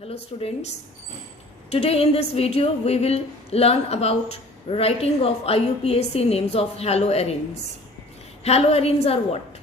Hello students, today in this video we will learn about writing of IUPAC names of haloarenes. Haloarenes are what?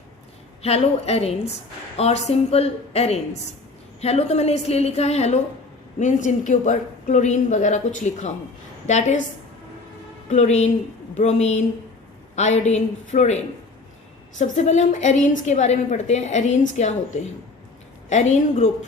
Haloarenes or simple arenes. Hello तो मैंने इसलिए लिखा है, hello means जिनके ऊपर chlorine वगैरह कुछ लिखा हो, that is chlorine, bromine, iodine, fluorine. सबसे पहले हम एरीन्स के बारे में पढ़ते हैं. एरीन्स क्या होते हैं? Arene group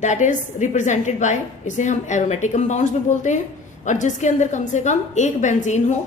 that is represented by, इसे हम एरोमेटिक कंपाउंड्स में बोलते हैं, और जिसके अंदर कम से कम एक बेंजीन हो,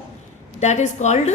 दैट इज कॉल्ड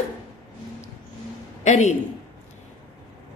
एरीन.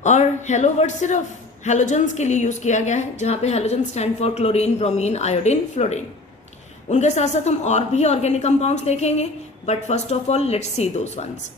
और हेलो वर्ड सिर्फ हेलोजन्स के लिए यूज किया गया है, जहां पे halogen stand for chlorine, bromine, iodine, fluorine. उनके साथ साथ हम और भी ऑर्गेनिक कंपाउंड्स देखेंगे, but first of all let's see those ones.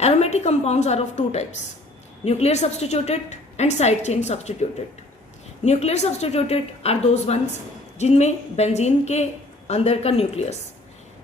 Aromatic compounds are of two types, nuclear substituted and side chain substituted. Nuclear substituted are those ones जिनमें benzene के अंदर का न्यूक्लियस,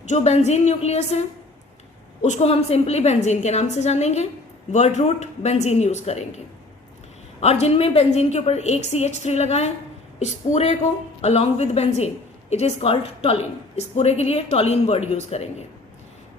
जो बेंजीन न्यूक्लियस है उसको हम simply benzene के नाम से जानेंगे, वर्ड रूट बेंजीन यूज करेंगे. और जिनमें बेंजीन के ऊपर एक CH3 लगा है, इस पूरे को along with benzene it is called टॉलिन. इस पूरे के लिए टॉलिन वर्ड यूज करेंगे.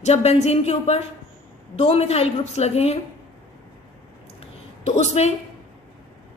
जब बेंजीन के ऊपर दो मिथाइल ग्रुप्स लगे हैं तो उसमें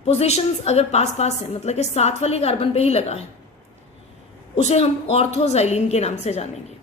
पोजीशंस अगर पास पास है, मतलब कि साथ वाली कार्बन पे ही लगा है, उसे हम ऑर्थोजाइलिन के नाम से जानेंगे.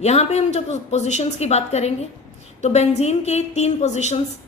यहां पे हम जब पोजीशंस की बात करेंगे तो बेंजीन के 3 पोजीशंस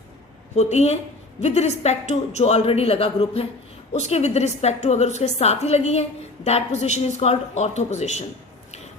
होती हैं विद रिस्पेक्ट टू जो ऑलरेडी लगा ग्रुप है, उसके विद रिस्पेक्ट टू अगर उसके साथ ही लगी है, that position is called ortho position.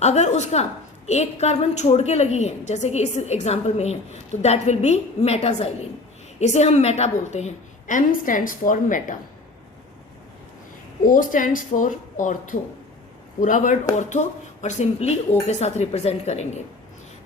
अगर उसका एक कार्बन छोड़ के लगी है, जैसे कि इस एग्जांपल में है, तो दैट विल बी मेटाजाइलिन. इसे हम मेटा बोलते हैं. M stands for Meta, O stands for ortho, पूरा वर्ड ऑर्थो, और सिंपली O के साथ रिप्रेजेंट करेंगे.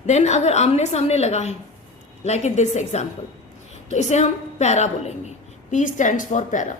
देन अगर आमने सामने लगा है, लाइक इन दिस एग्जांपल, तो इसे हम पैरा बोलेंगे. P stands for para.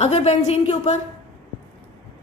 अगर बेंजीन के ऊपर,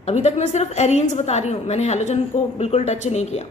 अभी तक मैं सिर्फ एरीन्स बता रही हूं, मैंने हैलोजन को बिल्कुल टच नहीं किया.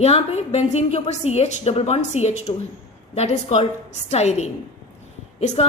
यहां पे बेंजीन के ऊपर CH डबल बॉन्ड CH2 है, दैट इज कॉल्ड स्टाइरीन. इसका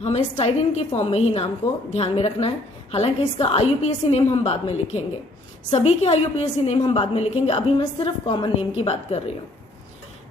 हमें स्टाइरीन की फॉर्म में ही नाम को ध्यान में रखना है. हालांकि इसका IUPAC नेम हम बाद में लिखेंगे, सभी के IUPAC नेम हम बाद में लिखेंगे, अभी मैं सिर्फ कॉमन नेम की बात कर रही हूं.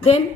Then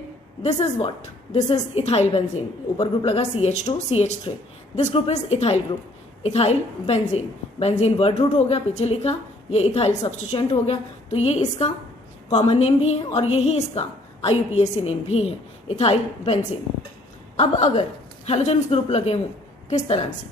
this is what? This is ethyl benzene. ऊपर ग्रुप लगा CH2 CH3, this group is ethyl group, ethyl benzene. Benzene word root हो गया, पीछे लिखा, ये इथाइल सब्स्टिट्यूएंट हो गया, तो ये इसका कॉमन नेम भी है और यही इसका IUPAC नेम भी है, इथाइल बेंजीन. अब अगर हेलोजन ग्रुप लगे हों, किस तरह से?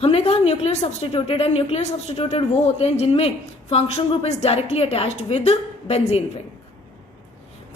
हमने कहा nuclear substituted. And nuclear substituted वो होते हैं जिनमें function group is directly attached with benzene ring.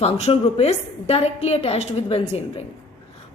Function group is directly attached with benzene ring.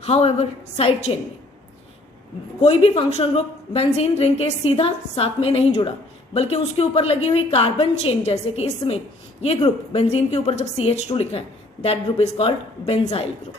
However side chain में कोई भी फंक्शन ग्रुप बेंजीन रिंग के सीधा साथ में नहीं जुड़ा, बल्कि उसके ऊपर लगी हुई कार्बन चेन, जैसे कि इसमें ये ग्रुप बेंजीन के ऊपर जब CH2 लिखा है, that group is called benzyl group.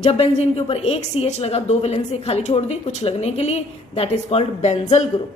जब बेंजीन के ऊपर एक CH लगा, 2 वैलेंसी खाली छोड़ दी कुछ लगने के लिए, that is called benzal group.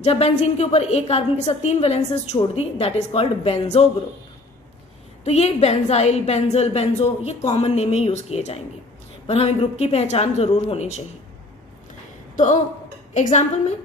जब बेंजीन के ऊपर एक कार्बन के साथ 3 वैलेंसीज छोड़ दी, that is called benzo group. तो ये बेंजाइल, बेंजल, बेंजो ये कॉमन नेम में यूज किए जाएंगे, पर हमें ग्रुप की पहचान जरूर होनी चाहिए. तो एग्जाम्पल में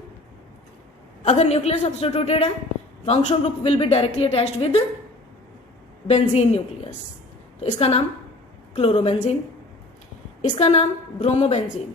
अगर न्यूक्लियर सब्स्टिट्यूटेड है, function group will be directly attached with benzene nucleus, तो इसका नाम क्लोरोबेंजीन, इसका नाम bromobenzene.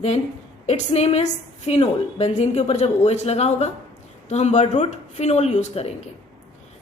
Then its name is phenol. Benzene के ऊपर जब OH लगा होगा तो हम वर्ड रूट फिनोल यूज करेंगे.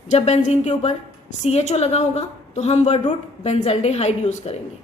जब बेंजीन के ऊपर CHO लगा होगा तो हम वर्ड रूट बेंजल्डेहाइड यूज करेंगे.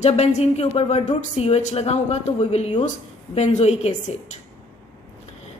जब बेंजीन के ऊपर वर्ड रूट COH लगा होगा तो we will use benzoic acid.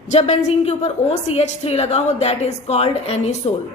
जब बेंजीन के ऊपर OCH3 लगा हो, दैट इज कॉल्ड एनिसोल.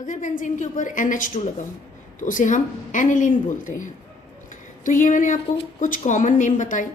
अगर बेंजीन के ऊपर NH2 लगा हो तो उसे हम एनिलीन बोलते हैं. तो ये मैंने आपको कुछ कॉमन नेम बताए.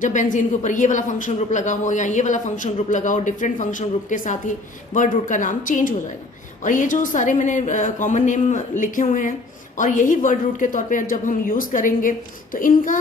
जब बेंजीन के ऊपर ये वाला फंक्शन ग्रुप लगा हो या ये वाला फंक्शन ग्रुप लगा हो, डिफरेंट फंक्शन ग्रुप के साथ ही वर्ड रूट का नाम चेंज हो जाएगा. और ये जो सारे मैंने कॉमन नेम लिखे हुए हैं, और यही वर्ड रूट के तौर पे जब हम यूज करेंगे तो इनका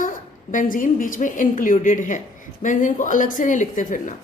बेंजीन बीच में इंक्लूडेड है. बेंजीन को अलग से नहीं लिखते फिरना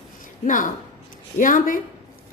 ना. यहाँ पे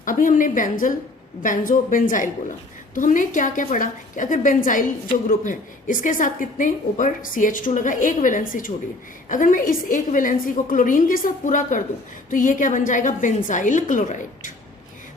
अभी हमने बेंजल, बेंजो, बेंजाइल बोला, तो हमने क्या क्या पढ़ा कि अगर बेंजाइल जो ग्रुप है इसके साथ कितने ऊपर CH2 लगा, एक वैलेंसी छोड़ी है, अगर मैं इस एक वैलेंसी को क्लोरीन के साथ पूरा कर दूं तो ये क्या बन जाएगा, बेंजाइल क्लोराइड।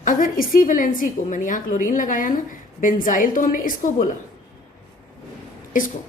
अगर इसी वैलेंसी को मैंने यहां क्लोरीन लगाया ना, बेंजाइल तो हमने इसको बोला, इसको,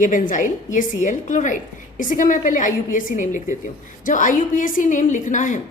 ये बेंजाइल, ये Cl क्लोराइड। इसी का मैं पहले IUPAC नेम लिख देती हूँ। जब IUPAC नेम लिखना है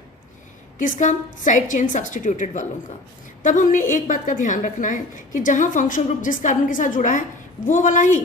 किसका, साइड चेन सब्सटीट्यूटेड वालों का, तब हमने एक बात का ध्यान रखना है कि जहां फंक्शन ग्रुप जिस कार्बन के साथ जुड़ा है वो वाला ही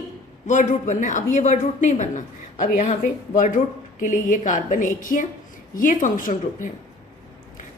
वर्ड रूट बनना है। अब ये वर्ड रूट नहीं बनना, अब यहाँ पे वर्ड रूट के लिए ये कार्बन एक ही है, ये फंक्शन ग्रुप है,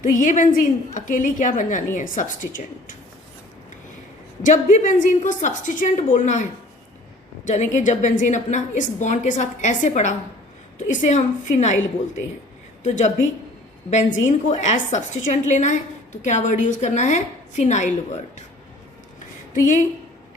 तो ये बेंजीन अकेली क्या बन जानी है, सब्सटीट्यूएंट। जब भी बेंजीन को सब्सटीट्यूएंट बोलना है, यानी कि जब बेंजीन अपना इस बॉन्ड के साथ ऐसे पड़ा हो तो इसे हम फिनाइल बोलते हैं। तो जब भी बेंजीन को एज सब्सटीट्यूएंट लेना है तो क्या वर्ड यूज करना है, फिनाइल वर्ड। तो ये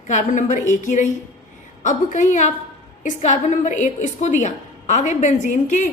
कार्बन नंबर 1 ही रही। अब कहीं आप इस कार्बन नंबर 1 इसको दिया, आगे बेंजीन के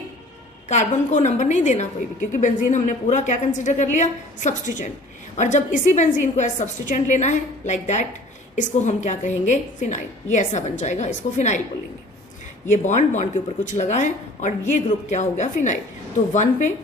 कार्बन को नंबर नहीं देना कोई भी, क्योंकि बेंजीन हमने पूरा क्या कंसिडर कर लिया, सब्सटीट्यूएंट। और जब इसी बेंजीन को एज सब्सटीट्यूएंट लेना है लाइक दैट, इसको हम क्या कहेंगे, फिनाइल। ये ऐसा बन जाएगा, इसको फिनाइल बोलेंगे। ये बॉन्ड के ऊपर कुछ लगा है और ये ग्रुप क्या हो गया, फिनाइल। तो 1 पे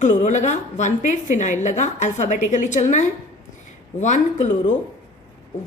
क्लोरो लगा, 1 पे फिनाइल लगा, अल्फाबेटिकली चलना है, 1 क्लोरो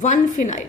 1 फिनाइल।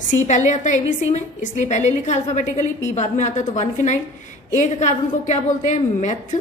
C पहले आता है ABC में, इसलिए पहले लिखा अल्फाबेटिकली, P बाद में आता है तो 1 फिनाइल। एक कार्बन को क्या बोलते हैं, मेथ,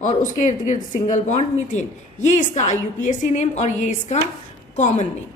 और उसके इर्द गिर्द सिंगल बॉन्ड मीथेन। ये इसका IUPAC नेम और ये इसका कॉमन नेम,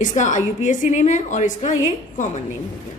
इसका IUPAC नेम है और इसका ये कॉमन नेम हो गया।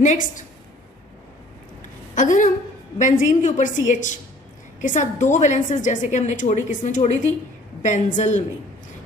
नेक्स्ट, अगर हम बेंजीन के ऊपर CH के साथ 2 वैलेंसेस जैसे कि हमने छोड़ी, किसमें छोड़ी थी, बेंजल में,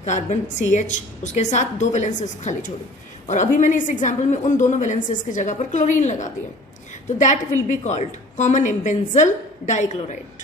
कार्बन CH उसके साथ 2 वैलेंसेस खाली छोड़ी, और अभी मैंने इस एग्जांपल में उन दोनों वैलेंसेस की जगह पर क्लोरीन लगा दिया, तो that will be called common name benzyl dichloride,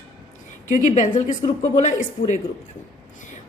क्योंकि बेंजल किस ग्रुप को बोला, इस पूरे ग्रुप को,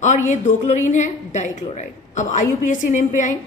और ये 2 क्लोरीन है, डाइक्लोराइड। अब IUPAC नेम पे आए,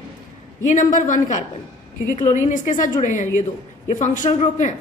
ये नंबर 1 कार्बन, क्योंकि क्लोरीन इसके साथ जुड़े हैं, ये 2, ये फंक्शनल ग्रुप है,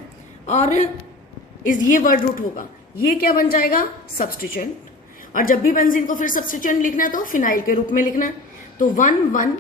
और ये वर्ड रूट होगा, ये क्या बन जाएगा, सब्सटीट्यूएंट। और जब भी बेंजीन को फिर सब्सटीट्यूएंट लिखना है तो फिनाइल के रूप में लिखना है, तो 1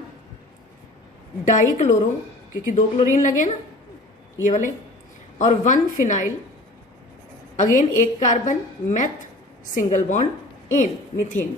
डाइक्लोरो, क्योंकि 2 क्लोरीन लगे ना ये वाले, और 1 फिनाइल, अगेन एक carbon, meth, single bond N, methane.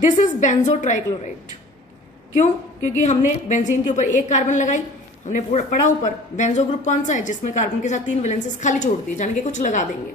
This is benzo trichloride. क्यों, क्योंकि हमने बेंजीन के ऊपर एक कार्बन लगाई, हमने पढ़ा ऊपर बेंजो ग्रुप कौन सा है, जिसमें कार्बन के साथ 3 वैलेंसेस खाली छोड़ दी, जान के कुछ लगा देंगे।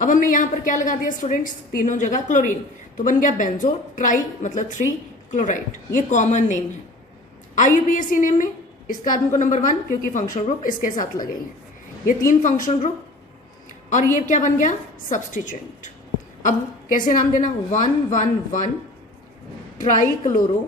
अब हमने यहां पर क्या लगा दिया स्टूडेंट्स, तीनों जगह क्लोरीन, तो बन गया बेंजो ट्राई, मतलब 3 क्लोराइड। ये कॉमन नेम है। IUPAC नेम में इस कार्बन को नंबर 1, क्योंकि फंक्शनल ग्रुप इसके साथ लगे हैं, ये 3 फंक्शनल ग्रुप, और ये क्या बन गया, सब्सटीट्यूएंट। अब कैसे नाम देना, 1 ट्राई क्लोरो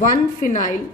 1 फिनाइल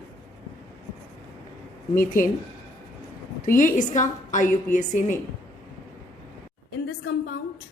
मीथेन, तो ये इसका IUPAC name. In this compound,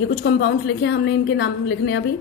ये कुछ कंपाउंड लिखे हैं हमने, इनके नाम लिखने अभी।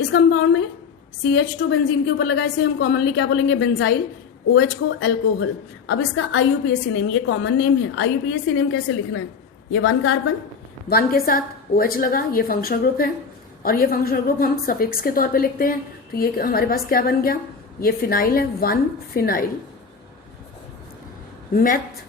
इस कंपाउंड में CH2 बेंजीन के ऊपर लगा, इसे हम कॉमनली क्या बोलेंगे, बेंजाइल, OH को अल्कोहल। अब इसका IUPAC नेम, ये कॉमन नेम है, IUPAC नेम कैसे लिखना है, ये 1 कार्बन, 1 के साथ OH लगा, ये फंक्शनल ग्रुप है, और ये फंक्शनल ग्रुप हम सफिक्स के तौर पे लिखते हैं, तो ये हमारे पास क्या बन गया, ये फिनाइल है, 1 फिनाइल, मेथ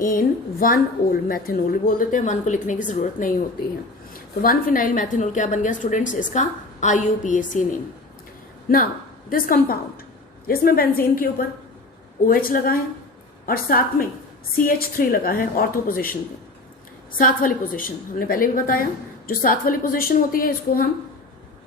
इन 1 ओल, मैथेनोल बोल देते हैं, 1 को लिखने की जरूरत नहीं होती है, तो 1 फिनाइल मैथेनोल क्या बन गया स्टूडेंट्स, इसका IUPAC नेम। ना दिस कंपाउंड, जिसमें बेंजीन के ऊपर OH लगा है और साथ में CH3 लगा है ऑर्थो पोजीशन पे, साथ वाली पोजीशन हमने पहले भी बताया, जो साथ वाली पोजीशन होती है इसको हम,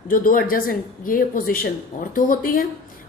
जो 2 एडजेसेंट, ये पोजीशन ऑर्थो होती है।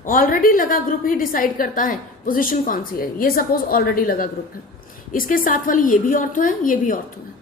ऑलरेडी लगा ग्रुप ही डिसाइड करता है पोजीशन कौन सी है, ये सपोज ऑलरेडी लगा ग्रुप है, इसके साथ वाली ये भी ऑर्थो है, ये भी ऑर्थो है,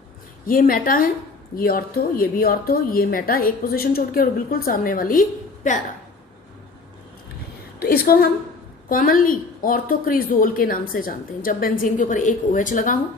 ये मेटा है, ये ऑर्थो, ये भी ऑर्थो, ये मेटा, एक पोजीशन छोड़ के, और बिल्कुल सामने वाली पैरा। तो इसको हम कॉमनली ऑर्थोक्रिजोल के नाम से जानते हैं। जब बेंजीन के ऊपर एक OH लगा हो,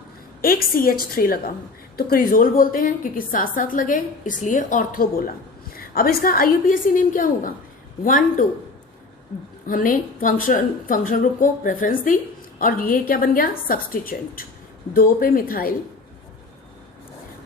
एक CH3 लगा हो, तो क्रिजोल बोलते हैं, क्योंकि साथ साथ लगे इसलिए ऑर्थो बोला। अब इसका IUPAC नेम क्या होगा, 1 2, हमने फंक्शन ग्रुप को प्रेफरेंस दी, और ये क्या बन गया, सब्सटीट्यूएंट, 2 पे मिथाइल,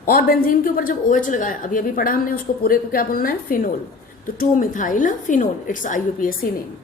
और बेंजीन के ऊपर जब OH लगाया, अभी पढ़ा हमने, उसको पूरे को क्या बोलना है, फिनोल, तो 2 methyl phenol, its IUPAC name.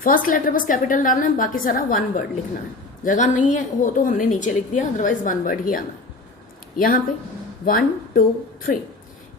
First letter बस कैपिटल डालना है, बाकी सारा वन वर्ड लिखना है। जगह नहीं है हो तो हमने नीचे लिख दिया, अदरवाइज वन वर्ड ही आना है। यहाँ पे 1 2 3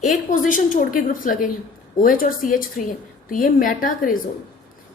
एक पोजीशन छोड़ के ग्रुप्स लगे हैं, OH और CH3 है, तो ये मेटाक्रेजोल,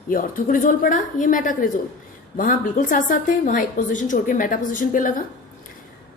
ये ऑर्थोक्रिजोल पड़ा, ये मेटाक्रेजोल, वहां बिल्कुल साथ साथ थे, वहां एक पोजीशन छोड़ के मेटा पोजीशन पे लगा।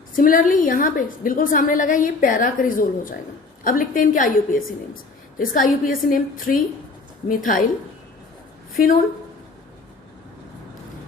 सिमिलरली यहाँ पे बिल्कुल सामने लगा, ये पैराक्रिजोल हो जाएगा। अब लिखते हैं इनके IUPAC नेम्स, तो इसका IUPAC name 3 methyl phenol.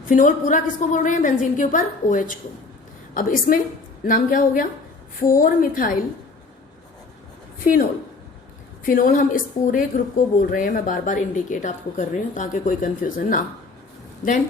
Phenol पूरा किसको बोल रहे हैं, बेंजीन के ऊपर OH को। अब इसमें नाम क्या हो गया, 4 मिथाइल फिनोल। फिनोल हम इस पूरे ग्रुप को बोल रहे हैं, मैं बार बार इंडिकेट आपको कर रही हूं ताकि कोई कंफ्यूजन ना। देन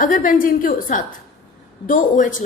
अगर बेंजीन के साथ 2 OH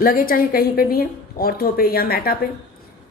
लगे चाहे कहीं पे भी है, ऑर्थो पे या मेटा पे,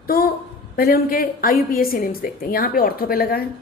तो पहले उनके IUPAC नेम्स देखते हैं। यहाँ पे ऑर्थो पे लगा है,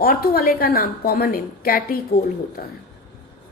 ऑर्थो वाले का नाम कॉमन नेम कैटिकोल होता है,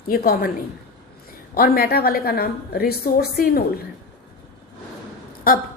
ये कॉमन नेम, और मेटा वाले का नाम रिसोर्सिनोल है। अब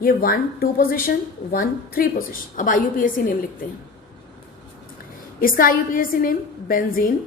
ये 1 2 पोजीशन, 1 3 पोजीशन। अब IUPAC नेम लिखते हैं, इसका IUPAC नेम बेंजीन,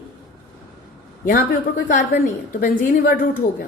यहां पे ऊपर कोई कार्बन नहीं है तो बेंजीन ही वर्ड रूट हो गया।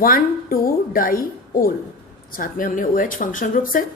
1 2 डाइओल, साथ में हमने OH फंक्शन ग्रुप से,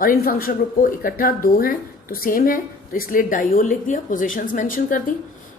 और इन फंक्शन ग्रुप को इकट्ठा 2 हैं तो सेम है, तो इसलिए डाइओल लिख दिया, पोजीशंस मेंशन कर दी।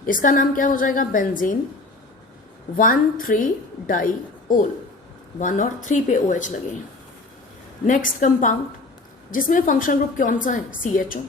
इसका नाम क्या हो जाएगा, बेंजीन 1 3 डाइओल, 1 और 3 पे OH लगे हैं। नेक्स्ट कंपाउंड जिसमें फंक्शन ग्रुप कौन सा है, CHO,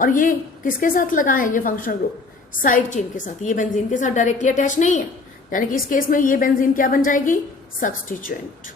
और ये किसके साथ लगा है, ये फंक्शन ग्रुप साइड चेन के साथ, ये बेंजीन के साथ डायरेक्टली अटैच नहीं है, यानी कि इस केस में ये बेंजीन क्या बन जाएगी, सब्स्टिट्यूएंट।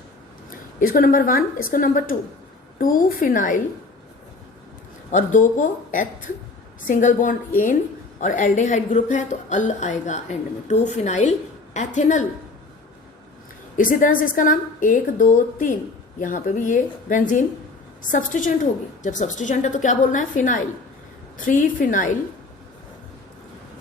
इसको नंबर 1, इसको नंबर 2, 2 फिनाइल और 2 को एथ, सिंगल बॉन्ड एन, और एल्डेहाइड ग्रुप है तो अल आएगा एंड में, 2 फिनाइल एथेनल। इसी तरह से इसका नाम 1 2 3, यहां पे भी ये बेंजीन सब्स्टिट्यूएंट होगी। जब सब्स्टिट्यूएंट है तो क्या बोलना है, फिनाइल, 3 फिनाइल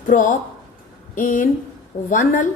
प्रोप एन 1 नल,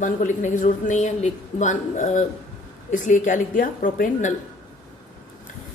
1 को लिखने की जरूरत नहीं है, 1 इसलिए क्या लिख दिया, प्रोपेन नल।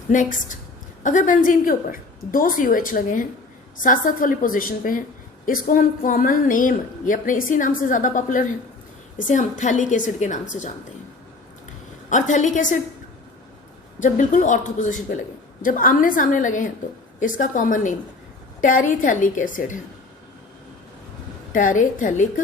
नेक्स्ट, अगर बेंजीन के ऊपर 2 COH लगे हैं, साथ साथ वाली पोजीशन पे हैं, इसको हम कॉमन नेम, ये अपने इसी नाम से ज्यादा पॉपुलर है, इसे हम थैलिक एसिड के नाम से जानते हैं। और थैलिक एसिड जब बिल्कुल ऑर्थो पोजीशन पे लगे, जब आमने सामने लगे हैं, तो इसका कॉमन नेम टेरिथैलिक एसिड है, टेरिथैलिक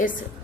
एसिड।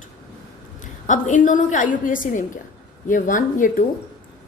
अब इन दोनों के IUPAC नेम क्या, ये 1 ये 2,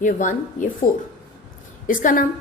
ये 1 ये 4। इसका नाम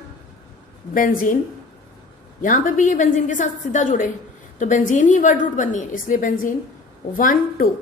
बेंजीन, यहां पे भी ये बेंजीन के साथ सीधा जुड़े हैं तो बेंजीन ही वर्ड रूट बननी है, इसलिए बेंजीन 1 2।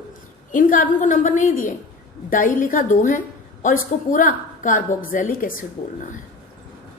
इन कार्बन को नंबर नहीं दिए, डाई लिखा 2 है, और इसको पूरा कार्बोक्सिलिक एसिड बोलना है,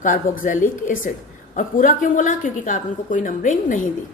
कार्बोक्सिलिक एसिड। और पूरा क्यों बोला, क्योंकि कार्बन को कोई नंबरिंग नहीं दी।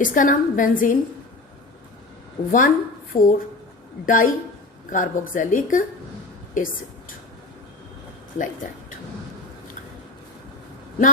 इसका नाम benzene 1 4 di carboxylic acid, like that. ना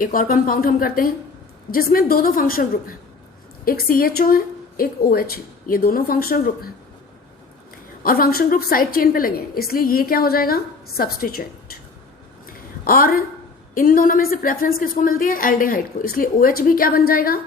एक और कंपाउंड हम करते हैं जिसमें 2 फंक्शनल ग्रुप हैं, एक CHO है एक OH है, ये दोनों फंक्शनल ग्रुप हैं और फंक्शन ग्रुप साइड चेन पे लगे हैं, इसलिए ये क्या हो जाएगा, सब्स्टिट्यूएंट। और इन दोनों में से प्रेफरेंस किसको मिलती है, एल्डेहाइड को, इसलिए OH भी क्या बन जाएगा,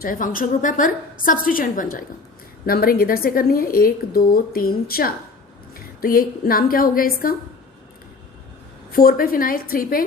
चाहे फंक्शन ग्रुप है पर सब्स्टिट्यूएंट बन जाएगा। नंबरिंग इधर से करनी है, 1 2 3 4, तो ये नाम क्या हो गया इसका, 4 पे फिनाइल, 3 पे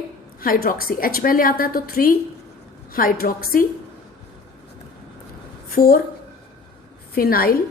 हाइड्रोक्सी, H पहले आता है तो 3 हाइड्रोक्सी, 4 फिनाइल,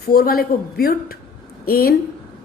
4 वाले को ब्यूट एन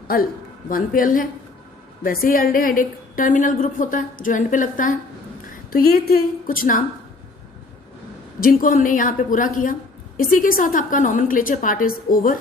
अल, 1 पे अल है, वैसे ही एल्डेहाइड एक टर्मिनल ग्रुप होता है जो एंड पे लगता है। तो ये थे कुछ नाम जिनको हमने यहां पे पूरा किया। इसी के साथ आपका नॉमेनक्लेचर पार्ट इज ओवर।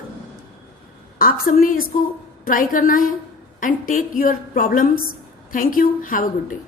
आप सबने इसको ट्राई करना है and take your problems. Thank you, have a good day.